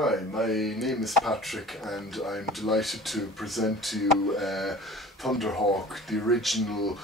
Hi, my name is Patrick and I'm delighted to present to you Thunderhawk, the original,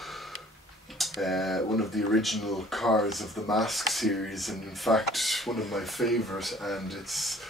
one of the original cars of the M.A.S.K series, and in fact one of my favourite, and it's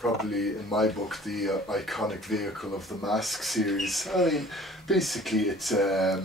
probably in my book the iconic vehicle of the M.A.S.K series. I mean, basically it's a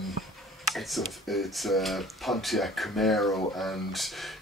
Pontiac Camaro, and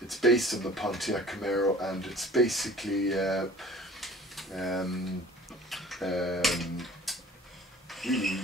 it's based on the Pontiac Camaro, and it's basically really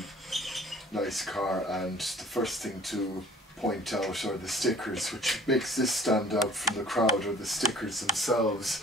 nice car. And the first thing to point out are the stickers, which makes this stand out from the crowd, are the stickers themselves.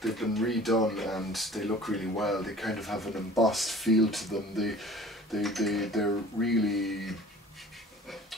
They've been redone and they look really well. They kind of have an embossed feel to them. They're really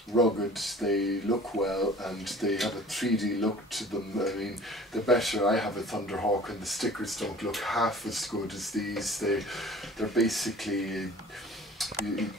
rugged, they look well, and they have a 3D look to them. I mean, the better I have a Thunderhawk, and the stickers don't look half as good as these. They're basically,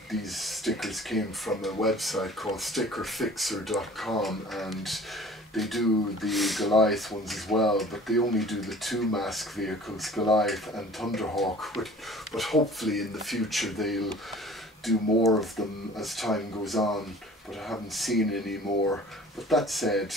these stickers came from a website called stickerfixer.com, and they do the Goliath ones as well, but they only do the two M.A.S.K vehicles, Goliath and Thunderhawk, but hopefully in the future they'll do more of them as time goes on, but I haven't seen any more. But that said,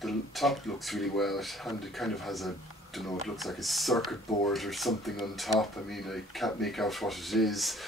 the top looks really well, and it kind of has a, don't know, it looks like a circuit board or something on top. I mean, I can't make out what it is,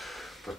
but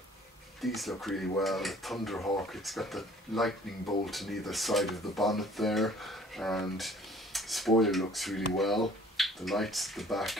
these look really well. The Thunderhawk, it's got the lightning bolt on either side of the bonnet there, and spoiler looks really well. The lights at the back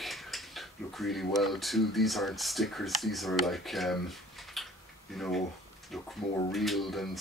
look really well too. These aren't stickers, these are like you know, look more real and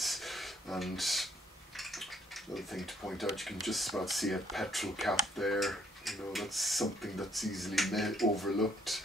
another thing to point out, you can just about see a petrol cap there. You know, that's something that's easily overlooked.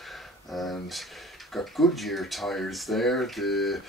And you've got Goodyear tires there. The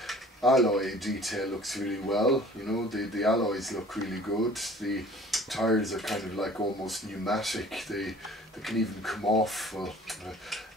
alloy detail looks really well. You know, the alloys look really good. The tires are kind of like almost pneumatic. They can even come off. Well,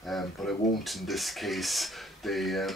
but I won't in this case. They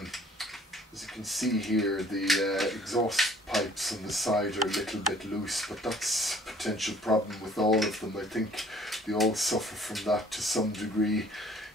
as you can see here, the exhaust pipes on the side are a little bit loose, but that's a potential problem with all of them. I think they all suffer from that to some degree.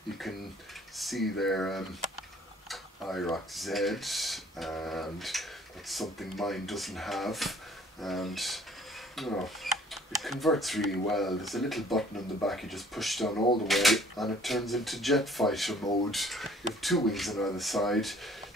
You can see there IROC Z, and that's something mine doesn't have. And you know, it converts really well. There's a little button on the back, you just push down all the way and it turns into jet fighter mode. You have two wings on either side.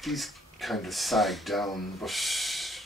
These kind of sag down, but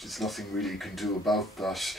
there's nothing really you can do about that,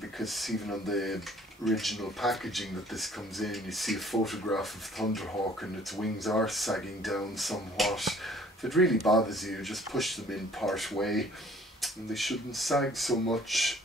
because even on the original packaging that this comes in, you see a photograph of Thunderhawk and its wings are sagging down somewhat. If it really bothers you, just push them in part way and they shouldn't sag so much.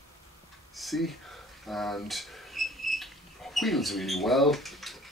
See? And wheels really well,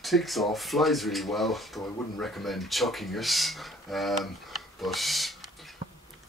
takes off, flies really well, though I wouldn't recommend chucking it, but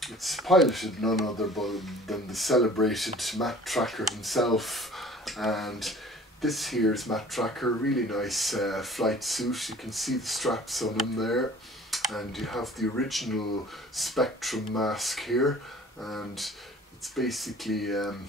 it's piloted none other than the celebrated Matt Tracker himself. And this here is Matt Tracker, really nice flight suit. You can see the straps on him there, and you have the original Spectrum M.A.S.K here, and it's basically the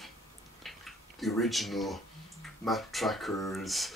original Matt Tracker's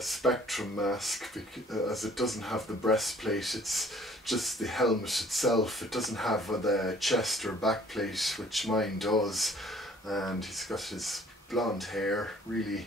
Spectrum M.A.S.K, as it doesn't have the breastplate, it's just the helmet itself. It doesn't have the chest or back plate, which mine does. And he's got his blonde hair, really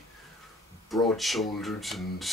broad-shouldered, and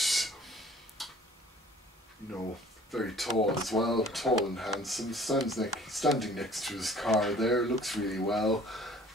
you know, very tall as well, tall and handsome. Standing next to his car there, looks really well.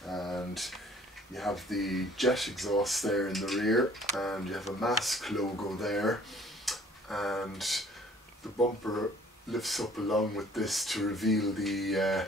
And you have the jet exhaust there in the rear, and you have a M.A.S.K logo there, and the bumper lifts up along with this to reveal the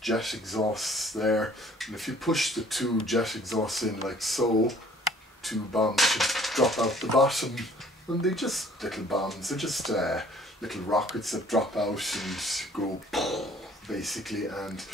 jet exhausts there. And if you push the two jet exhausts in like so, two bombs should drop out the bottom, and they're just little bombs, they're just little rockets that drop out and go basically. And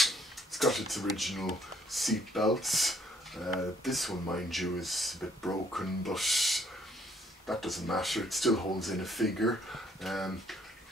it's got its original seat belts. This one, mind you, is a bit broken, but that doesn't matter, it still holds in a figure.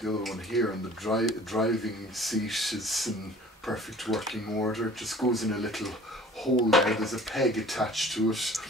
The other one here on the driving seat is in perfect working order. It just goes in a little hole there, there's a peg attached to it,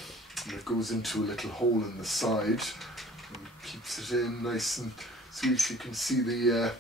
and it goes into a little hole in the side and keeps it in nice and Sweet, you can see the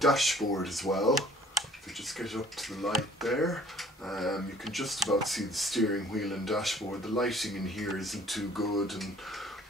dashboard as well. If you just get up to the light there, you can just about see the steering wheel and dashboard. The lighting in here isn't too good,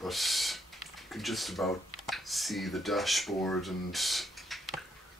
but you can just about see the dashboard and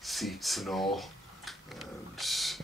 seats and all, and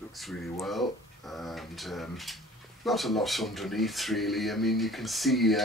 looks really well. And not a lot underneath really. I mean, you can see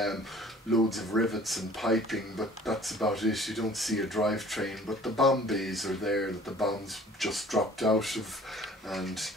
loads of rivets and piping, but that's about it. You don't see a drivetrain, but the bomb bays are there that the bombs just dropped out of, and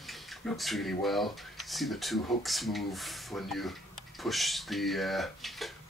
looks really well. See the two hooks move when you push the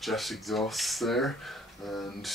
jet exhausts there, and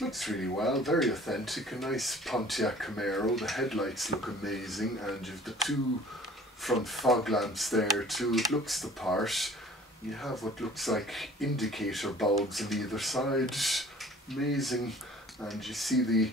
looks really well. Very authentic, a nice Pontiac Camaro. The headlights look amazing, and you've the two front fog lamps there too. It looks the part. You have what looks like indicator bulbs on either side. Amazing. And you see the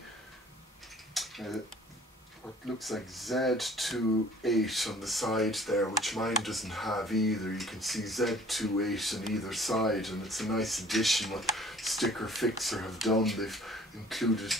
what looks like Z28 on the side there, which mine doesn't have either. You can see Z28 on either side, and it's a nice addition what Sticker Fixer have done. They've included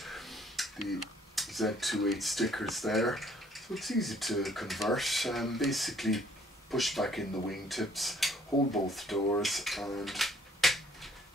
the Z28 stickers there, so it's easy to convert. Basically push back in the wingtips, hold both doors, and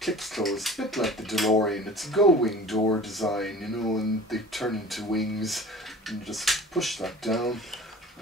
clips closed, a bit like the DeLorean. It's a go-wing door design, you know, and they turn into wings, and you just push that down,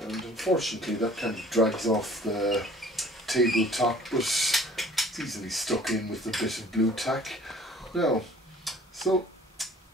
and unfortunately that kind of drags off the tabletop, but it's easily stuck in with a bit of blue tack. Now, so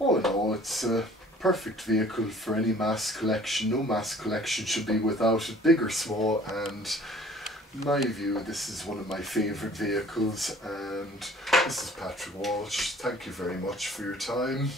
all in all, it's a perfect vehicle for any M.A.S.K collection. No M.A.S.K collection should be without it, big or small, and in my view, this is one of my favourite vehicles. And this is Patrick Walsh. Thank you very much for your time.